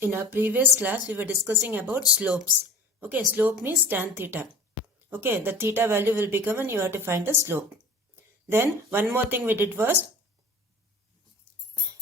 In our previous class, we were discussing about slopes. Okay, slope means tan theta. Okay, the theta value will be given, you have to find the slope. Then, one more thing we did was,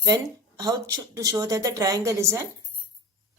to show that the triangle is an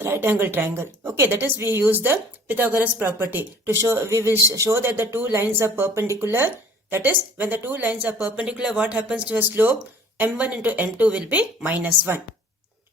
right angle triangle. Okay, that is we use the Pythagoras property to show, we will show that the two lines are perpendicular. That is, when the two lines are perpendicular, what happens to a slope? m1 into m2 will be minus 1.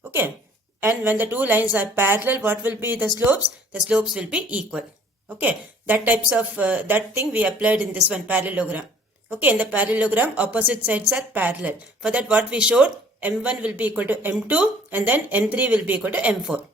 Okay. And when the two lines are parallel, what will be the slopes? The slopes will be equal. Okay. That types of, that thing we applied in this one parallelogram. Okay. In the parallelogram, opposite sides are parallel. For that, what we showed? M1 will be equal to M2 and then M3 will be equal to M4.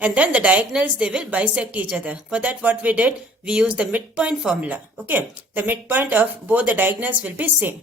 And then the diagonals, they will bisect each other. For that, what we did? We used the midpoint formula. Okay. The midpoint of both the diagonals will be same.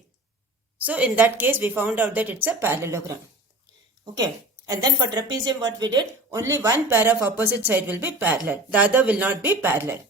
So, in that case, we found out that it's a parallelogram. Okay. And then for trapezium, what we did? Only one pair of opposite side will be parallel. The other will not be parallel.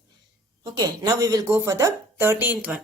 Okay. Now we will go for the 13th one.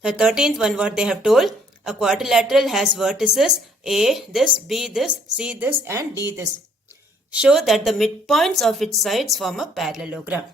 The 13th one, what they have told? A quadrilateral has vertices A, this, B, this, C, this and D, this. Show that the midpoints of its sides form a parallelogram.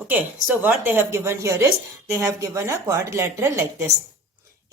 Okay. So what they have given here is, they have given a quadrilateral like this.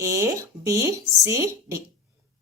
A, B, C, D.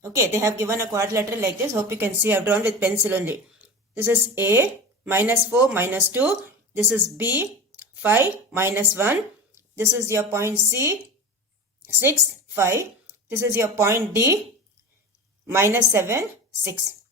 Okay, they have given a quadrilateral like this. Hope you can see I have drawn with pencil only. This is A, minus 4, minus 2. This is B, 5, minus 1. This is your point C, 6, 5. This is your point D, minus 7, 6.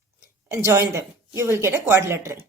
And join them. You will get a quadrilateral.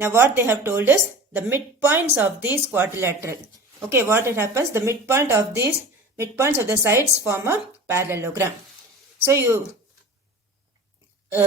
Now what they have told is the midpoints of these quadrilateral. Okay, what it happens? The midpoint of these, midpoints of the sides form a parallelogram. So you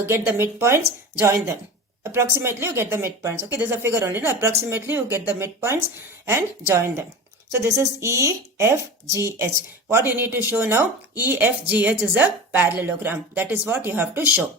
get the midpoints, join them. Approximately you get the midpoints. Okay, this is a figure only. No? Approximately you get the midpoints and join them. So this is E, F, G, H. What you need to show now? E, F, G, H is a parallelogram. That is what you have to show.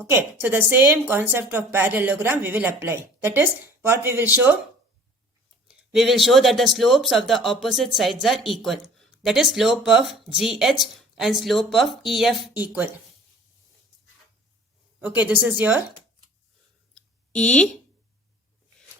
Okay, so the same concept of parallelogram we will apply. That is what we will show. We will show that the slopes of the opposite sides are equal. That is slope of GH and slope of EF equal. Okay, this is your E,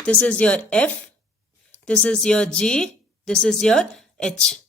this is your F, this is your G, this is your H.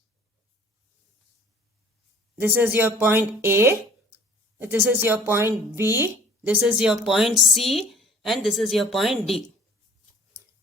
This is your point A, this is your point B, this is your point C, and this is your point D.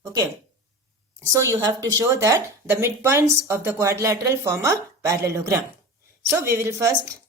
Okay, so you have to show that the midpoints of the quadrilateral form a parallelogram. So we will first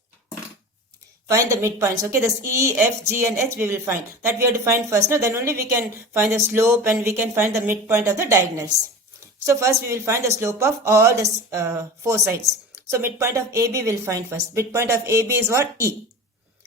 find the midpoints. Okay, this E, F, G and H we will find. That we have to find first. No, then only we can find the slope and we can find the midpoint of the diagonals. So first we will find the slope of all the four sides. So midpoint of AB we will find first. Midpoint of AB is what? E.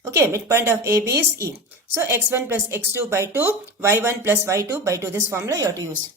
Okay, midpoint of AB is E. So x1 plus x2 by 2, y1 plus y2 by 2. This formula you have to use.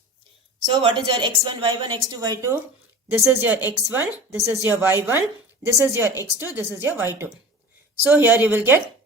So what is your x1, y1, x2, y2? This is your x1, this is your y1, this is your x2, this is your y2. So here you will get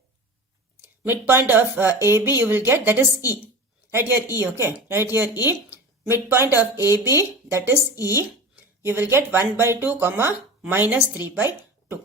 midpoint of AB you will get, that is E. Right here E, okay. Right here E. Midpoint of AB, that is E. You will get 1 by 2 comma minus 3 by 2.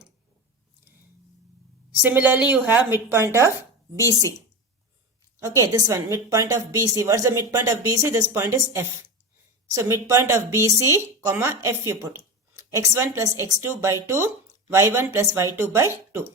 Similarly, you have midpoint of BC. Okay, this one, midpoint of BC. What's the midpoint of BC? This point is F. So midpoint of BC, comma F you put. x1 plus x2 by 2, y1 plus y2 by 2.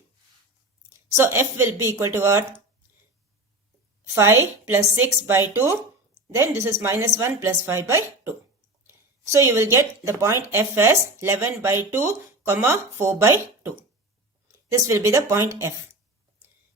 So F will be equal to what? 5 plus 6 by 2. Then this is minus 1 plus 5 by 2. So you will get the point F as 11 by 2, comma 4 by 2. This will be the point F.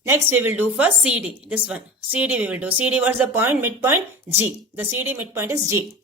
Next we will do for CD. This one. CD we will do. CD, what's the point? Midpoint G. The CD midpoint is G.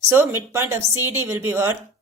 So midpoint of CD will be what?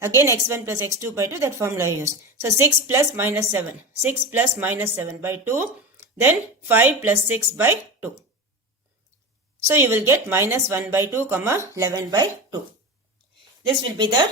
Again x1 plus x2 by 2, that formula I use. So 6 plus minus 7. 6 plus minus 7 by 2. Then 5 plus 6 by 2. So you will get minus 1 by 2, comma 11 by 2. This will be the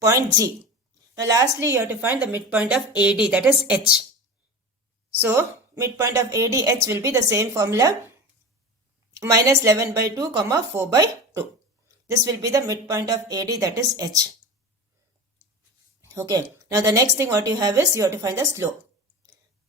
point G. Now lastly you have to find the midpoint of AD, that is H. So midpoint of AD, H will be the same formula. Minus 11 by 2, comma 4 by 2. This will be the midpoint of AD, that is H. Okay. Now the next thing what you have is you have to find the slope.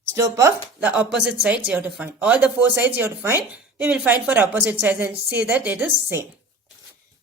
slope of the opposite sides you have to find. All the four sides you have to find. We will find for opposite sides and see that it is same.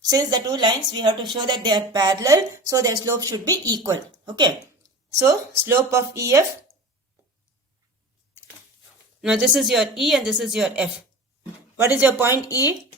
Since the two lines we have to show that they are parallel, so their slope should be equal. Okay. So slope of EF. Now this is your E and this is your F. What is your point E?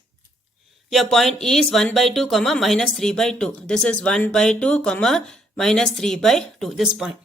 Your point E is 1 by 2 comma minus 3 by 2. This is 1 by 2 comma minus 3 by 2. This point.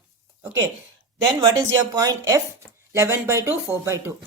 Okay. Then what is your point F? 11 by 2, 4 by 2.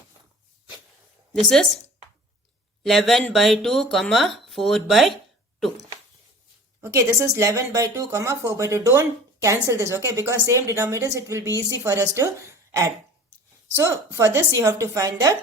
This is 11 by 2 comma 4 by 2. Okay, this is 11 by 2 comma 4 by 2. Don't cancel this, okay, because same denominators, it will be easy for us to add. So for this you have to find the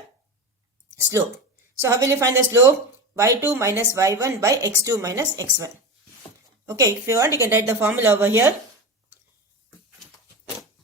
slope. So how will you find the slope? Y2 minus Y1 by X2 minus X1. Okay, if you want you can write the formula over here.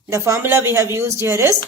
The formula we have used here is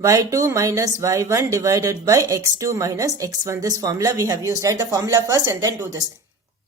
Y2 minus Y1 divided by X2 minus X1. This formula we have used. Write the formula first and then do this.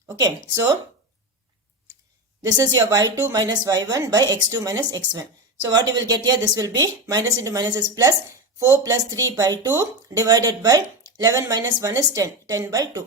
Okay, so this is your Y2 minus Y1 by X2 minus X1. So what you will get here, this will be minus into minus is plus. 4 plus 3 by 2 divided by 11 minus 1 is 10. 10 by 2.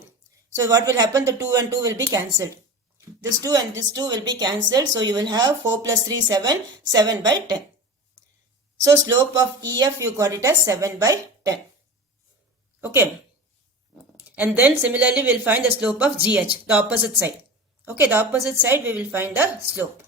So what will happen? The 2 and 2 will be cancelled. This 2 and this 2 will be cancelled. So you will have 4 plus 3, 7. 7 by 10. So slope of EF you got it as 7 by 10. Okay. And then similarly we will find the slope of GH, the opposite side. Okay, the opposite side we will find the slope.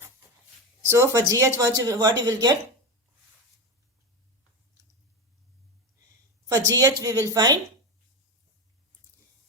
So for GH what you will get? For GH we will find.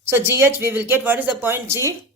So GH we will get, what is the point G?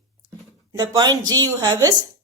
The point G you have is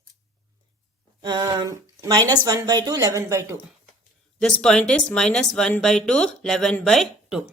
minus 1 by 2, 11 by 2. This point is minus 1 by 2, 11 by 2.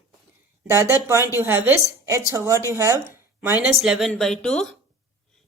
The other point you have is H, what you have? Minus 11 by 2,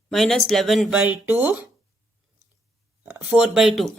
minus 11 by 2, 4 by 2.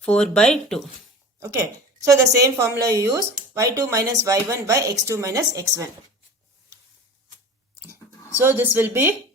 4 by 2. Okay. So the same formula you use, Y2 minus Y1 by X2 minus X1. So this will be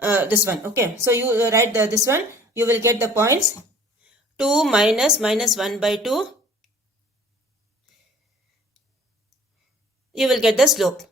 this one. Okay. So you write this one. You will get the points 2 minus minus 1 by 2. You will get the slope.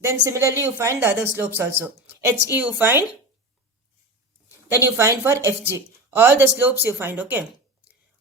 Then similarly you find the other slopes also. HE you find. Then you find for FG. All the slopes you find. Okay.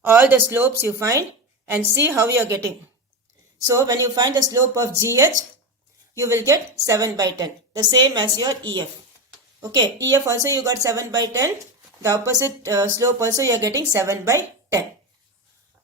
All the slopes you find and see how you are getting. So when you find the slope of GH, you will get 7 by 10. The same as your EF. Okay, EF also you got 7 by 10. The opposite slope also you are getting 7 by 10.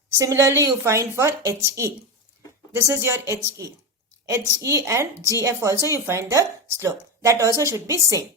Similarly, you find for HE. This is your HE. HE and GF also you find the slope. That also should be same.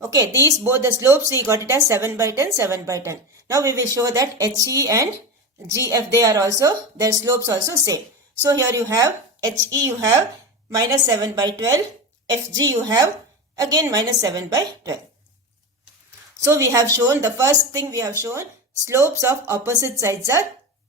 Okay, these both the slopes we got it as 7 by 10, 7 by 10. Now we will show that HE and GF, they are also, their slopes also same. So here you have HE you have minus 7 by 12. FG you have again minus 7 by 12. So we have shown, the first thing we have shown, slopes of opposite sides are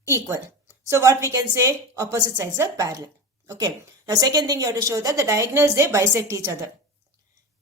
equal. So what we can say, opposite sides are parallel. Okay. Now second thing you have to show that the diagonals, they bisect each other.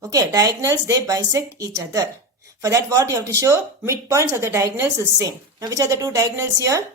Okay, diagonals, they bisect each other. For that what you have to show, midpoints of the diagonals is same. Now which are the two diagonals here?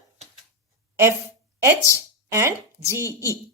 FH and GE.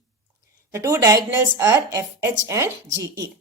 The two diagonals are FH and GE.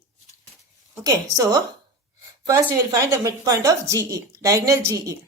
Okay, so first you will find the midpoint of GE, diagonal GE.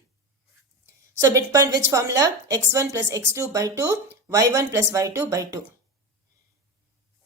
So midpoint which formula? x1 plus x2 by 2, y1 plus y2 by 2.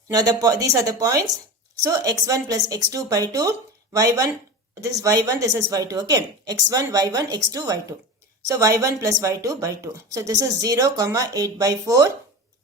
Now these are the points. So x1 plus x2 by 2, y1, this is y1, this is y2. Okay, x1, y1, x2, y2. So y1 plus y2 by 2. So this is 0, 8 by 4.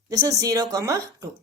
This is 0, 2.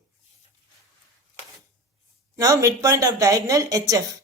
Now midpoint of diagonal HF.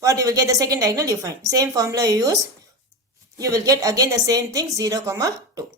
What you will get, the second diagonal you find. Same formula you use. You will get again the same thing, 0, 2.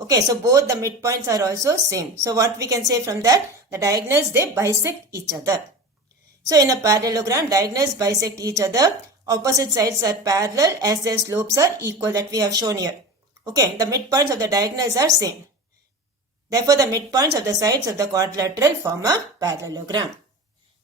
Okay, so both the midpoints are also same. So what we can say from that? The diagonals, they bisect each other. So in a parallelogram, diagonals bisect each other. Opposite sides are parallel as their slopes are equal, that we have shown here. Okay, the midpoints of the diagonals are same. Therefore, the midpoints of the sides of the quadrilateral form a parallelogram.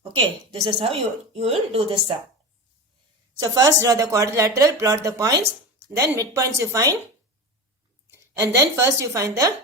Okay, this is how you will do this. So first draw the quadrilateral, plot the points. Then midpoints you find, and then first you find the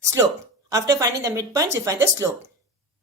slope. After finding the midpoints, you find the slope.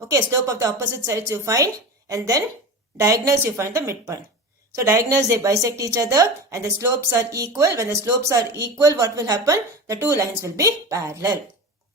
Okay, slope of the opposite sides you find, and then diagonals you find the midpoint. So diagonals, they bisect each other and the slopes are equal. When the slopes are equal, what will happen? The two lines will be parallel.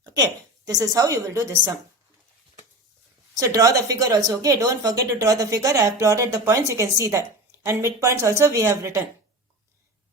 Okay, this is how you will do this sum. So draw the figure also. Okay, don't forget to draw the figure. I have plotted the points, you can see that. And midpoints also we have written.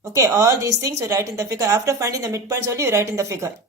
Okay, all these things you write in the figure. After finding the midpoints only, you write in the figure.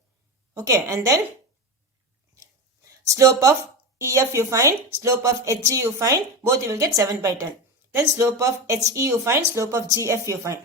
Okay, and then slope of EF you find, slope of HG you find, both you will get 7 by 10. Then slope of HE you find, slope of GF you find.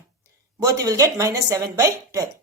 Both you will get minus 7 by 12.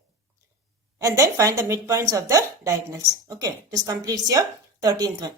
And then find the midpoints of the diagonals. Okay, this completes your 13th one.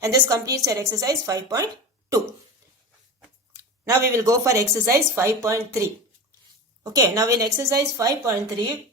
And this completes your exercise 5.2. Now we will go for exercise 5.3. Okay, now in exercise 5.3,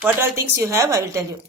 what all things you have, I will tell you.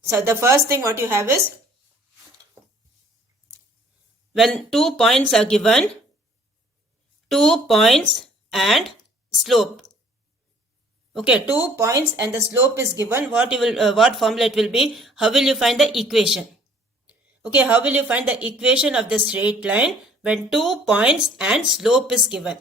So the first thing what you have is, when 2 points are given, 2 points and slope. Okay, 2 points and the slope is given. What formula it will be? How will you find the equation? Okay, how will you find the equation of the straight line when 2 points and slope is given?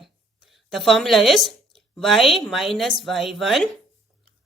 The formula is y minus y1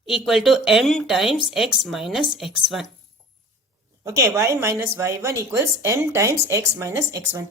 equal to m times x minus x1. Okay, y minus y1 equals m times x minus x1.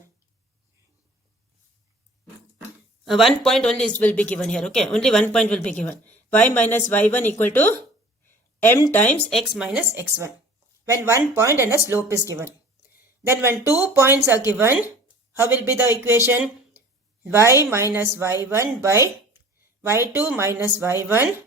1 point only will be given here. Okay, only 1 point will be given. Y minus y1 equal to m times x minus x1. When 1 point and a slope is given. Then when 2 points are given, how will be the equation? Y minus y1 by y2 minus y1,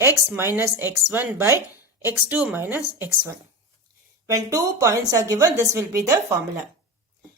x minus x1 by x2 minus x1. When 2 points are given, this will be the formula.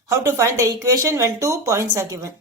How to find the equation when 2 points are given?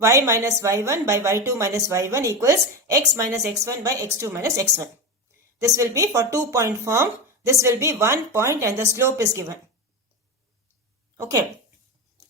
Y minus y1 by y2 minus y1 equals x minus x1 by x2 minus x1. This will be for 2 point form. This will be 1 point and the slope is given. Okay.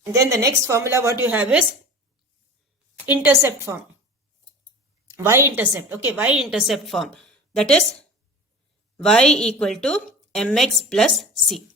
And then the next formula what you have is intercept form. Y-intercept. Okay, Y-intercept form. That is y equal to mx plus c.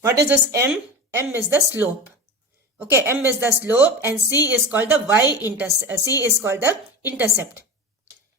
What is this m? M is the slope. Okay, m is the slope and c is called the y-intercept. C is called the intercept.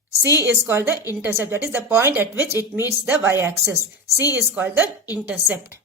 C is called the intercept. That is the point at which it meets the y-axis. C is called the intercept.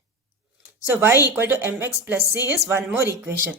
So y equal to mx plus c is one more equation.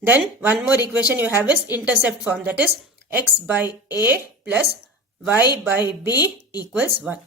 Then one more equation you have is intercept form. That is x by a plus y by b equals 1.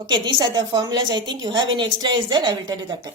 Okay, these are the formulas. I think you have. Any extra is there? I will tell you that time.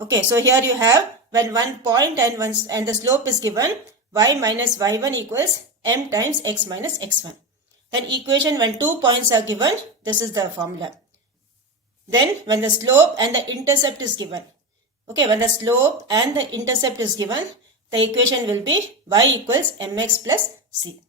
Okay, so here you have when 1 point and the slope is given, y minus y1 equals m times x minus x1. Then equation when 2 points are given, this is the formula. Then when the slope and the intercept is given. Okay, when the slope and the intercept is given, the equation will be y equals mx plus c.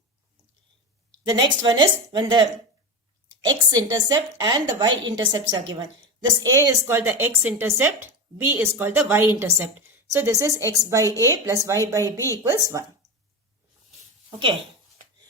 The next one is when the x-intercept and the y-intercepts are given. This a is called the x-intercept, b is called the y-intercept. So this is x by a plus y by b equals 1. Okay,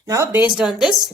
now based on this,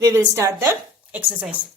we will start the exercise.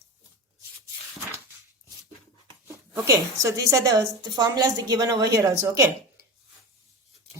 Okay, so these are the formulas given over here also. Okay,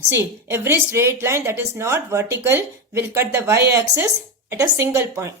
see, every straight line that is not vertical will cut the y-axis at a single point.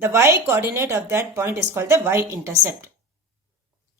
The y-coordinate of that point is called the y-intercept.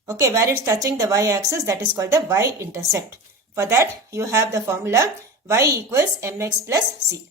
Okay, where it's touching the y-axis, that is called the y-intercept. For that, you have the formula y equals mx plus c.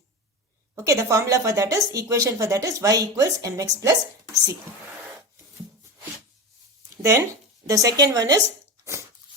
Okay, the formula for that is, equation for that is y equals mx plus c. Then, the second one is,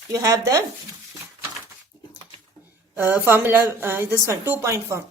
you have the formula, this one, 2 point form.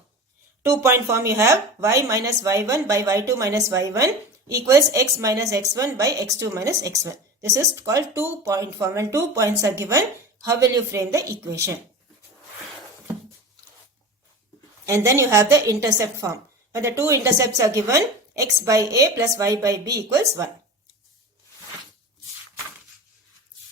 2 point form you have y minus y1 by y2 minus y1 equals x minus x1 by x2 minus x1. This is called 2 point form. When 2 points are given, how will you frame the equation? And then you have the intercept form. When the two intercepts are given, x by a plus y by b equals 1.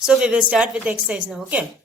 So we will start with the exercise now, okay?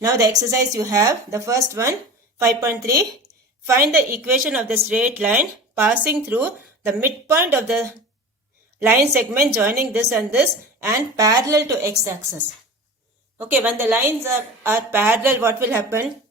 Now the exercise you have, the first one, 5.3. Find the equation of the straight line passing through the midpoint of the line segment joining this and parallel to x-axis. Okay, when the lines are parallel, what will happen?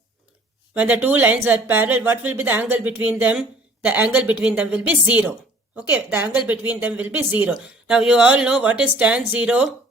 When the two lines are parallel, what will be the angle between them? The angle between them will be 0. Okay, the angle between them will be 0. Now you all know what is tan 0?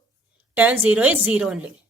Tan 0 is 0 only.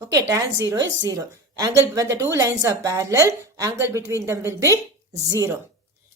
Okay, tan 0 is 0. Angle, when the two lines are parallel, angle between them will be 0.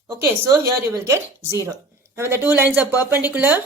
Okay, so here you will get 0. Now when the two lines are perpendicular,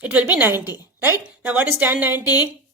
it will be 90. Right? Now what is tan 90?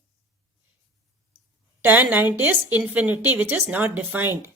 Tan 90 is infinity, which is not defined.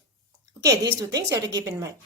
Okay, these two things you have to keep in mind.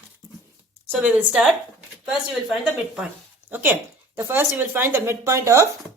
So we will start. First you will find the midpoint. Okay, the first you will find the midpoint of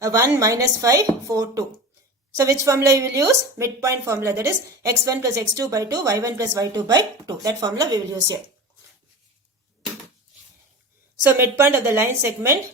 1 minus 5, 4, 2. So which formula you will use? Midpoint formula, that is x1 plus x2 by 2, y1 plus y2 by 2. That formula we will use here. So midpoint of the line segment,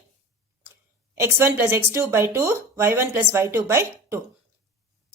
x1 plus x2 by 2, y1 plus y2 by 2.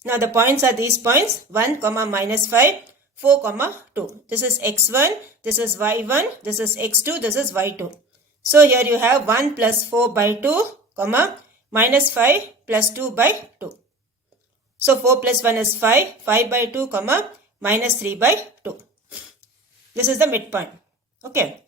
Now the points are these points, 1, minus 5, 4, 2. This is x1, this is y1, this is x2, this is y2. So here you have 1 plus 4 by 2, minus 5 plus 2 by 2. So 4 plus 1 is 5, 5 by 2, minus 3 by 2. This is the midpoint. Okay.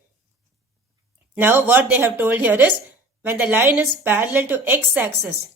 Now what they have told here is, when the line is parallel to x-axis.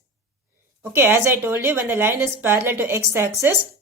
Okay, as I told you, when the line is parallel to x-axis,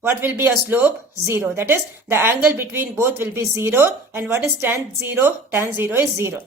what will be a slope? 0. That is, the angle between both will be 0. And what is tan 0? Tan 0 is 0.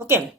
Okay.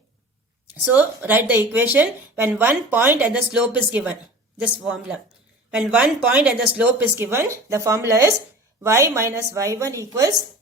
So, write the equation when one point and the slope is given. This formula. When one point and the slope is given, the formula is y minus y1 equals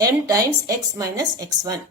m times x minus x1.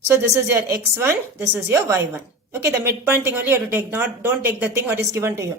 So, this is your x1, this is your y1. Okay, the midpoint thing only you have to take. Don't take the thing what is given to you.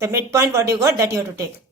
The midpoint what you got, that you have to take.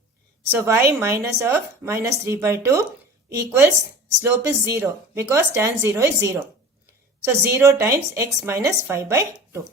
So y minus of minus 3 by 2 equals slope is 0 because tan 0 is 0. So 0 times x minus 5 by 2.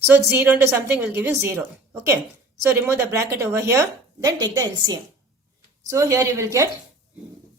So 0 into something will give you 0. Okay. So remove the bracket over here. Then take the LCM. So here you will get,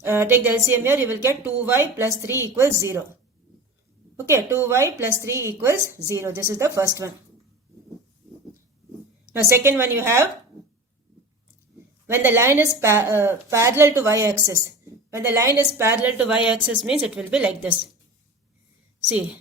take the LCM here, you will get 2y plus 3 equals 0. Okay, 2y plus 3 equals 0. This is the first one. Now second one you have, when the line is parallel to y-axis. When the line is parallel to y-axis means it will be like this. See,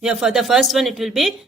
here for the first one it will be,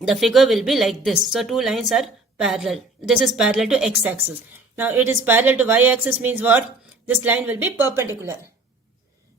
the figure will be like this. So two lines are parallel. This is parallel to x-axis. Now it is parallel to y-axis means what? This line will be perpendicular.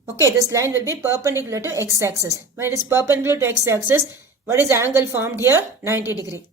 Okay, this line will be perpendicular to x-axis. When it is perpendicular to x-axis, what is the angle formed here? 90 degree.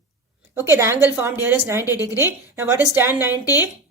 Okay, the angle formed here is 90 degree. Now what is tan 90?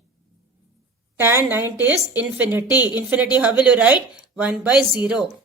Tan 90 is infinity. Infinity, how will you write? 1 by 0.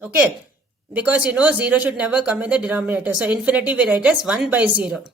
Okay, because you know 0 should never come in the denominator. So infinity we write as 1 by 0.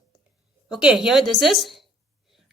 Okay, here this is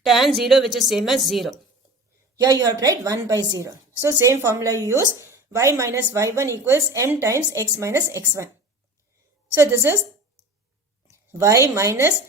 tan 0 which is same as 0. Here you have to write 1 by 0. So same formula you use. Y minus y1 equals m times x minus x1. So this is y minus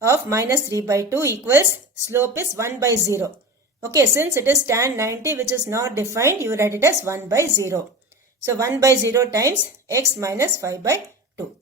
of minus 3 by 2 equals slope is 1 by 0. Okay, since it is tan 90 which is not defined, you write it as 1 by 0. So 1 by 0 times x minus 5 by 2.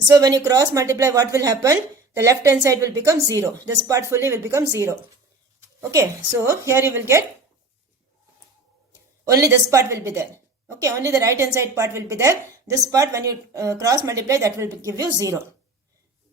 So when you cross multiply, what will happen? The left hand side will become 0. This part fully will become 0. Okay, so here you will get only this part will be there. Okay, only the right hand side part will be there. This part when you cross multiply, that will give you 0.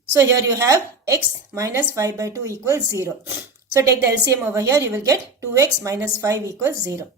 So here you have x minus 5 by 2 equals 0. So take the LCM over here, you will get 2x minus 5 equals 0.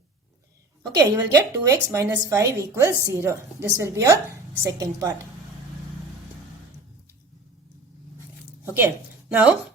Okay, you will get 2x minus 5 equals 0. This will be your second part. Okay, now,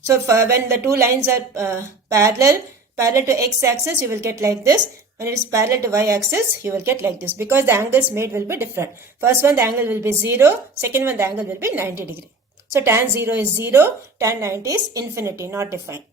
so when the two lines are parallel to x-axis, you will get like this. When it is parallel to y-axis, you will get like this because the angles made will be different. First one, the angle will be 0. Second one, the angle will be 90 degree. So tan 0 is 0. Tan 90 is infinity, not defined.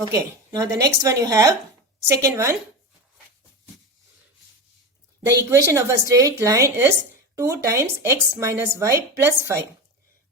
Okay, now the next one you have, second one. The equation of a straight line is 2 times x minus y plus 5.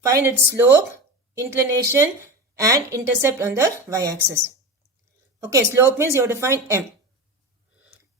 Find its slope, inclination and intercept on the y-axis. Okay, slope means you have to find m.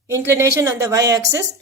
Inclination on the y-axis,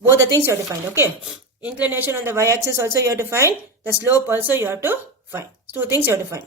both the things you have to find. Okay, inclination on the y-axis also you have to find. The slope also you have to find. Two things you have to find.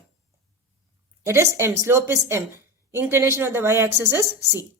That is m. Slope is m. Inclination on the y-axis is c.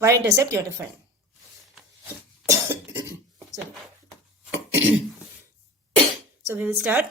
Y-intercept you have to find. So we will start.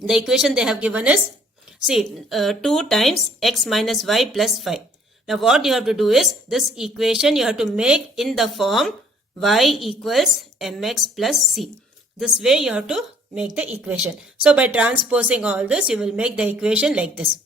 The equation they have given is, see, 2 times x minus y plus 5. Now what you have to do is, this equation you have to make in the form y equals mx plus c. This way you have to make the equation. So by transposing all this, you will make the equation like this.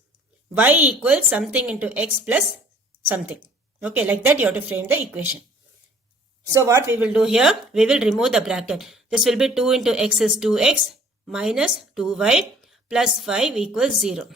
Y equals something into x plus something. Okay, like that you have to frame the equation. So what we will do here, we will remove the bracket. This will be 2 into x is 2x minus 2y plus 5 equals 0.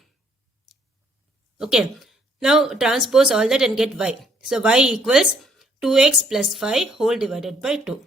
Okay, now transpose all that and get y. So y equals 2x plus 5 whole divided by 2.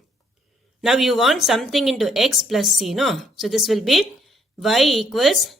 Now you want something into x plus c, no? So this will be y equals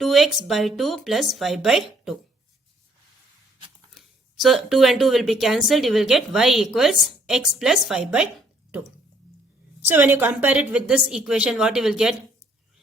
2x by 2 plus 5 by 2. So 2 and 2 will be cancelled. You will get y equals x plus 5 by 2. So when you compare it with this equation, what you will get?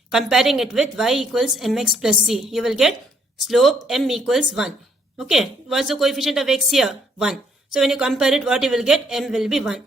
Comparing it with y equals mx plus c, you will get slope m equals 1. Okay, what's the coefficient of x here? 1. So when you compare it, what you will get? M will be 1.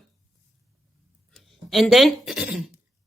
And then,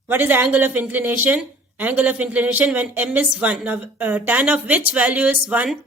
what is the angle of inclination? Angle of inclination when m is 1. Now, tan of which value is 1?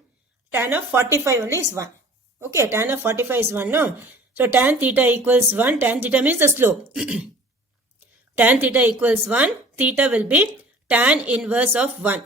Tan of 45 only is 1. Okay, tan of 45 is 1, no? So tan theta equals 1. Tan theta means the slope. Tan theta equals 1. Theta will be tan inverse of 1.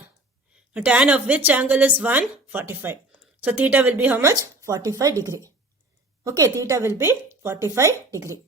Tan of which angle is 1? 45. So theta will be how much? 45 degree. Okay, theta will be 45 degree.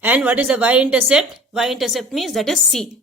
And what is the y-intercept? Y-intercept means that is c.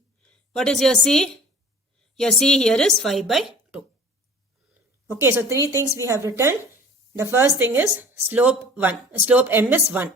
What is your c? Your c here is 5 by 2. Okay, so 3 things we have written. The first thing is slope 1. Slope m is 1.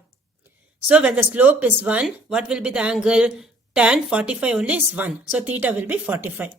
So when the slope is 1, what will be the angle? Tan 45 only is 1. So theta will be 45.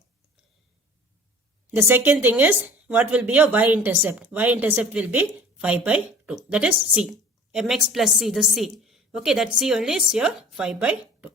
The second thing is, what will be your y-intercept? Y-intercept will be 5 by 2. That is c. mx plus c, the c. Okay, that c only is your 5 by 2.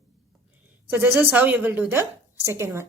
So this is how you will do the second one.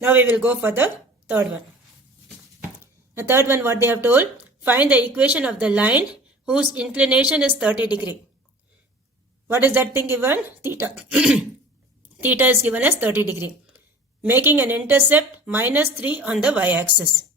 Now we will go for the third one. The third one, what they have told, find the equation of the line whose inclination is 30 degree. What is that thing given? Theta. Theta is given as 30 degree. Making an intercept minus 3 on the y-axis.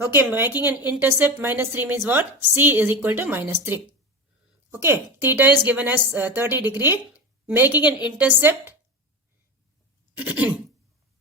Okay, making an intercept minus 3 means what? C is equal to minus 3. Okay, theta is given as 30 degree. Making an intercept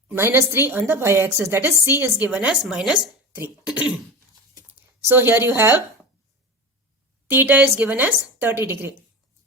minus 3 on the y-axis. That is C is given as minus 3. So here you have theta is given as 30 degree.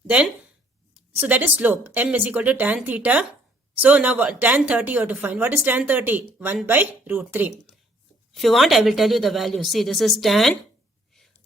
Then, so that is slope. M is equal to tan theta. So now tan 30 you have to find. What is tan 30? 1 by root 3. If you want, I will tell you the value. See, this is tan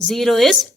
0 is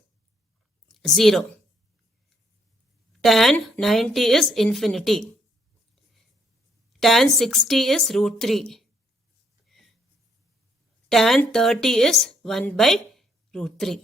0. Tan 90 is infinity. Tan 60 is root 3. Tan 30 is 1 by root 3.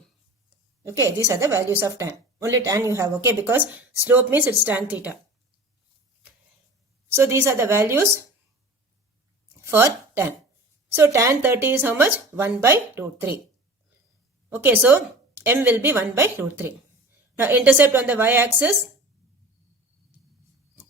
Okay, these are the values of tan. Only tan you have, okay, because slope means it's tan theta. So these are the values for tan. So tan 30 is how much? 1 by root 3. Okay, so m will be 1 by root 3. Now intercept on the y-axis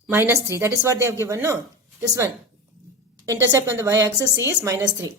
minus 3. That is what they have given, no? This one. Intercept on the y-axis c is minus 3.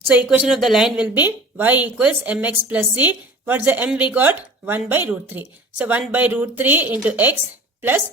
So equation of the line will be y equals mx plus c. What's the m we got? 1 by root 3. So 1 by root 3 into x plus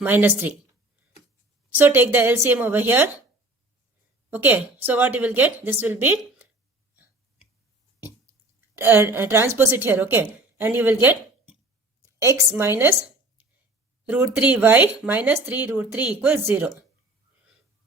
minus 3. So take the LCM over here. Okay, so what you will get? This will be, transpose it here, okay. And you will get x minus root 3y minus 3 root 3 equals 0.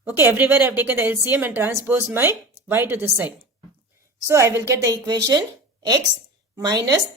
Okay, everywhere I have taken the LCM and transposed my y to this side. So I will get the equation x minus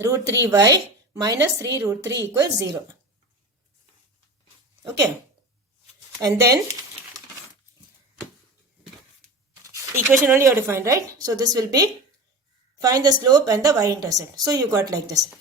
root 3y minus 3 root 3 equals 0. Okay. And then equation only you have to find, right? So this will be find the slope and the y-intercept. So you got like this.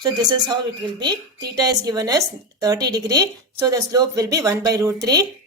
So this is how it will be. Theta is given as 30 degree. So the slope will be 1 by root 3.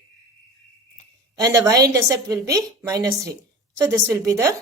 And the y-intercept will be minus 3. So this will be the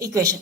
equation.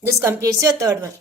This completes your third one.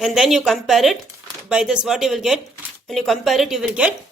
And then you compare it by this, what you will get. When you compare it, you will get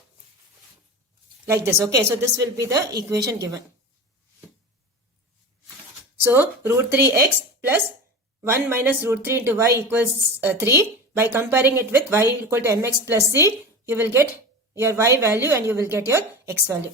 like this. Okay, so this will be the equation given. So root 3x plus 1 minus root 3 into y equals 3. By comparing it with y equal to mx plus c, you will get your y value and you will get your x value.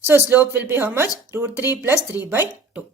So slope will be how much? Root 3 plus 3 by 2.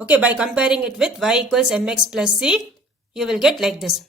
Okay, by comparing it with y equals mx plus c, you will get like this.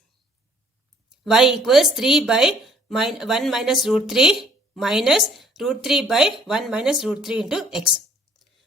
Y equals 3 by 1 minus root 3 minus root 3 by 1 minus root 3 into x.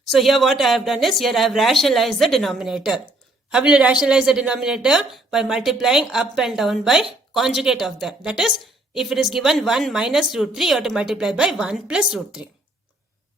So here what I have done is, here I have rationalized the denominator. How will you rationalize the denominator? By multiplying up and down by conjugate of that. That is, if it is given 1 minus root 3, you have to multiply by 1 plus root 3.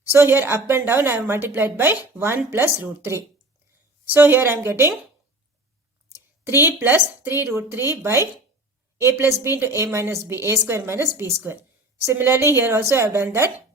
So here up and down I have multiplied by 1 plus root 3. So here I am getting 3 plus 3 root 3 by a plus b into a minus b, a square minus b square. Similarly here also I have done that.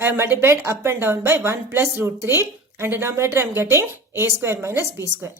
I have multiplied up and down by 1 plus root 3 and denominator I am getting a square minus b square.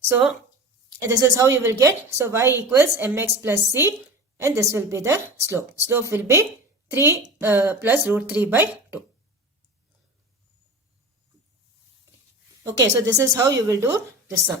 So this is how you will get. So y equals mx plus c and this will be the slope. Slope will be 3 plus root 3 by 2. Okay, so this is how you will do this sum.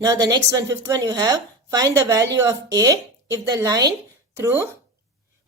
Now the next one, fifth one, you have find the value of a if the line through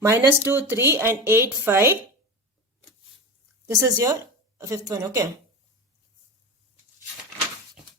minus 2, 3 and 8, 5. This is your fifth one, okay.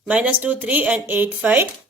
Minus 2, 3 and 8, 5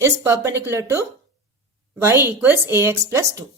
is perpendicular to y equals ax plus 2.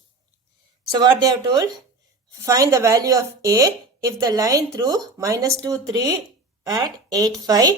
So what they have told? Find the value of a if the line through minus 2, 3 and 8, 5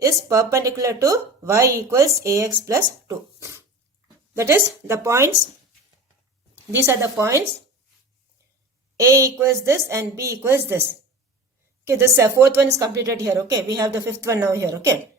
is perpendicular to y equals ax plus 2. That is the points. These are the points. A equals this and b equals this. Okay, this fourth one is completed here. Okay, we have the fifth one now here. Okay,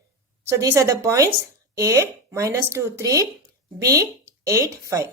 so these are the points a minus 2, 3, b 8, 5,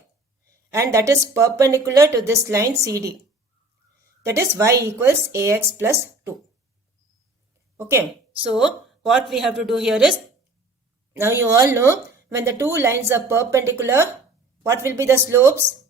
and that is perpendicular to this line CD. That is y equals ax plus 2. Okay, so what we have to do here is, now you all know when the two lines are perpendicular, what will be the slopes?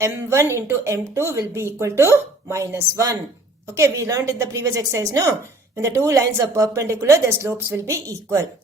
M1 into M2 will be equal to minus 1. Okay, we learned in the previous exercise, no? When the two lines are perpendicular, the slopes will be equal.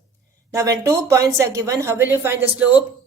Now when 2 points are given, how will you find the slope?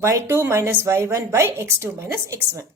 y2 minus y1 by x2 minus x1.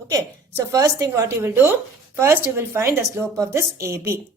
Okay, so first thing what you will do, first you will find the slope of this AB.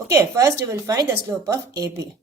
Okay, first you will find the slope of AB.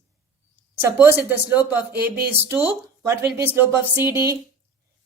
Suppose if the slope of AB is 2, what will be slope of CD?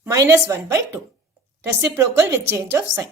Minus 1 by 2. Reciprocal with change of sign.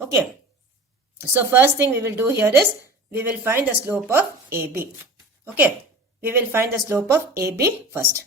Okay, so first thing we will do here is, we will find the slope of AB. Okay, we will find the slope of AB first.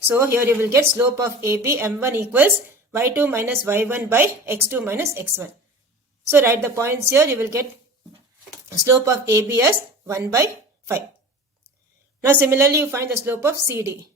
So here you will get slope of AB M1 equals y2 minus y1 by x2 minus x1. So write the points here, you will get slope of AB as 1 by 5. Now similarly you find the slope of CD.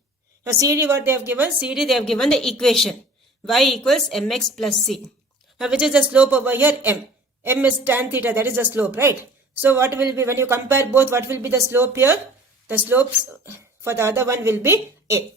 Now CD what they have given? CD they have given the equation y equals mx plus c. Now which is the slope over here? M. M is tan theta, that is the slope, right? So what will be, when you compare both, what will be the slope here? The slopes for the other one will be A.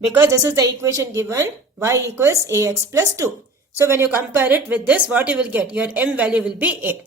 Because this is the equation given, y equals ax plus 2. So when you compare it with this, what you will get? Your m value will be A.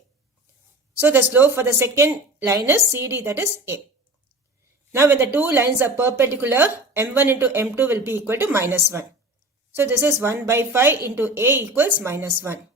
So the slope for the second line is CD, that is A. Now when the two lines are perpendicular, m1 into m2 will be equal to minus 1. So this is 1 by 5 into A equals minus 1.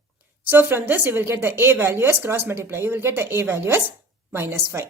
So from this you will get the A value as cross multiply. You will get the A value as minus 5.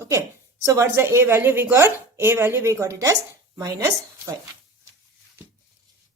Okay. So what's the a value we got? A value we got it as minus 5.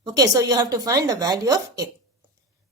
Okay, so you have to find the value of a.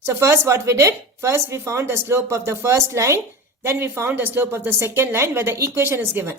So first what we did? First we found the slope of the first line. Then we found the slope of the second line where the equation is given.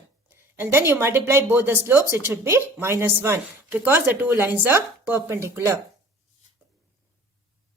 And then you multiply both the slopes. It should be minus 1 because the two lines are perpendicular.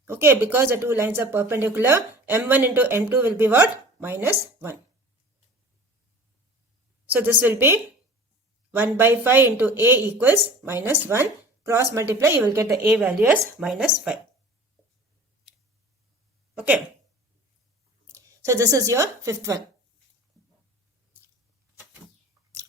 Okay, because the two lines are perpendicular, m1 into m2 will be what? Minus 1. So this will be 1 by 5 into a equals minus 1. Cross multiply, you will get the a value as minus 5. Okay. So this is your fifth one.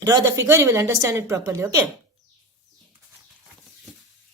Draw the figure, you will understand it properly. Okay.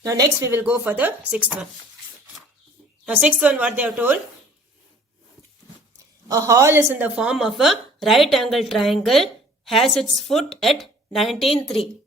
Now next we will go for the sixth one. Now sixth one, what they have told? A hall is in the form of a right angle triangle, has its foot at 19.3.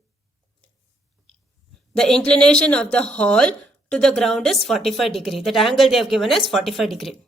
The inclination of the hall to the ground is 45 degree. That angle they have given as 45 degree.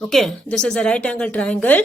Okay, this is a right angle triangle.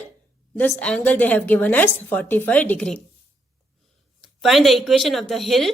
This angle they have given as 45 degree. Find the equation of the hill.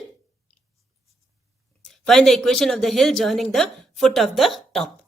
Find the equation of the hill joining the foot of the top.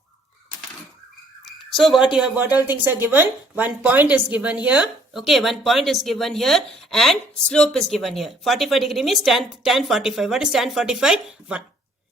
So what all things are given? 1 point is given here. Okay, 1 point is given here and slope is given here. 45 degree means tan 45. What is tan 45? 1.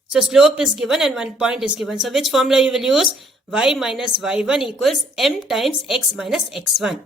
So slope is given and 1 point is given. So which formula you will use? Y minus y1 equals m times x minus x1.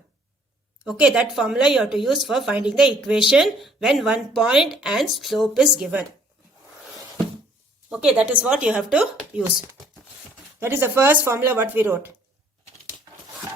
Okay, that formula you have to use for finding the equation when 1 point and slope is given. Okay, that is what you have to use. That is the first formula what we wrote.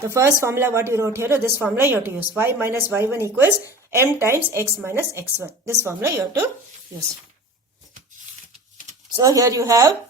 The first formula what you wrote here, this formula you have to use. Y minus y1 equals m times x minus x1. This formula you have to use. So here you have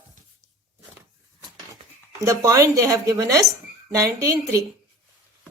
the point they have given us 19.3.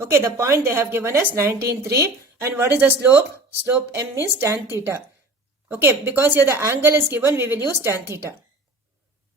Okay, the point they have given us 19.3. And what is the slope? Slope m means tan theta. Okay, because here the angle is given, we will use tan theta.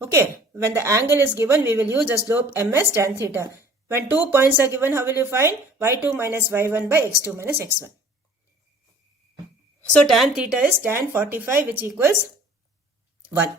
Okay, when the angle is given, we will use the slope m as tan theta. When 2 points are given, how will you find? Y2 minus y1 by x2 minus x1. So tan theta is tan 45, which equals 1.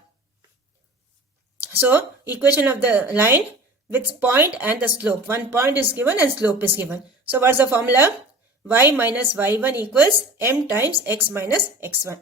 So equation of the line with point and the slope. 1 point is given and slope is given. So what's the formula? Y minus y1 equals m times x minus x1.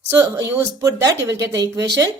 So you put that, you will get the equation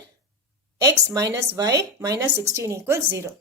x minus y minus 16 equals 0.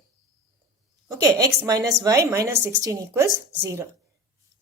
Okay, x minus y minus 16 equals 0.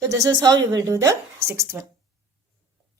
So this is how you will do the sixth one.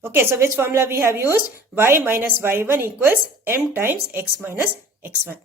Okay, so which formula we have used? Y minus y1 equals m times x minus x1.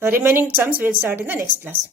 The remaining sums we will start in the next class.